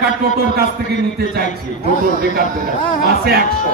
টাকা টোটোর কাছ থেকে নিতে চাইছে, টোটোর বেকারদের মাসে 100,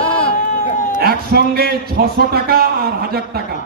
একসঙ্গে 600 টাকা আর 1000 টাকা,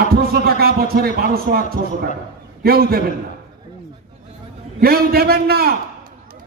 1800 টাকা বছরে, 1200 আর 600 টাকা। কেউ দেবেন না, কেউ দেবেন না,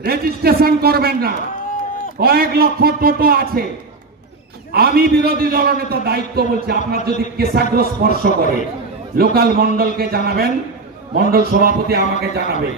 রেজিস্ট্রেশন করবেন না। কয়েক লক্ষ টোটো আছে। আমি বিরোধী দলনেতা দায়িত্ব বলছি, আপনার যদি কেশাগ্র স্পর্শ করে লোকাল মন্ডলকে জানাবেন, মন্ডল সভাপতি আমাকে জানাবে,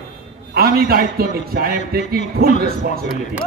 আমি দায়িত্ব নিচ্ছি। I am taking full responsibility.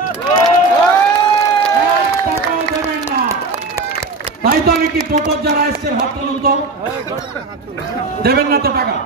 টাকাও দেবেন না। তাই তো নাকি টোটোর যারা এসছেন হাত তুলুন তো। দেবেন না তো টাকা?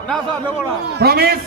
প্রমিস?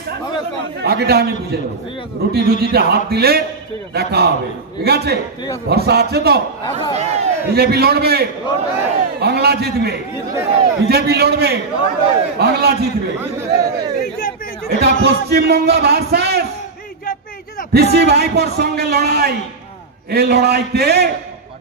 বাকিটা আমি বুঝে নেব। রুটি রুজিতে হাত দিলে দেখা হবে, ঠিক আছে? ভরসা আছে তো? বিজেপি লড়বে, বাংলা জিতবে। বিজেপি লড়বে, বাংলা জিতবে। এটা পশ্চিমবঙ্গ ভার্সেস পিসি ভাইপোর সঙ্গে লড়াই। এই লড়াইতে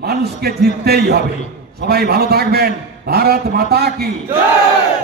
মানুষকে জিততেই হবে। সবাই ভালো থাকবেন। ভারত মাতা কি,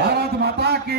ভারত মাতা কি।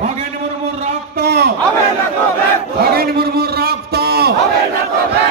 খগেন মুর্মুর রক্ত, খগেন মুর্মুর রক্ত,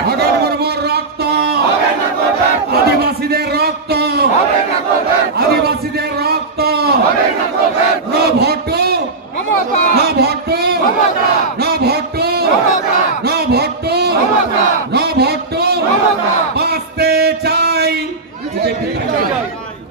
খগেন মুর্মুর রক্ত, আদিবাসীদের রক্ত, আদিবাসীদের রক্ত। No vote, no vote, no vote, no vote, no vote. বাঁচতে চাই,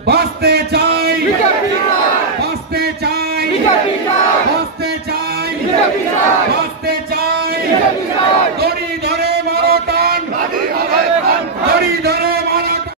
বাঁচতে চাই, বাঁচতে চাই, বাঁচতে চাই, বাঁচতে চাই।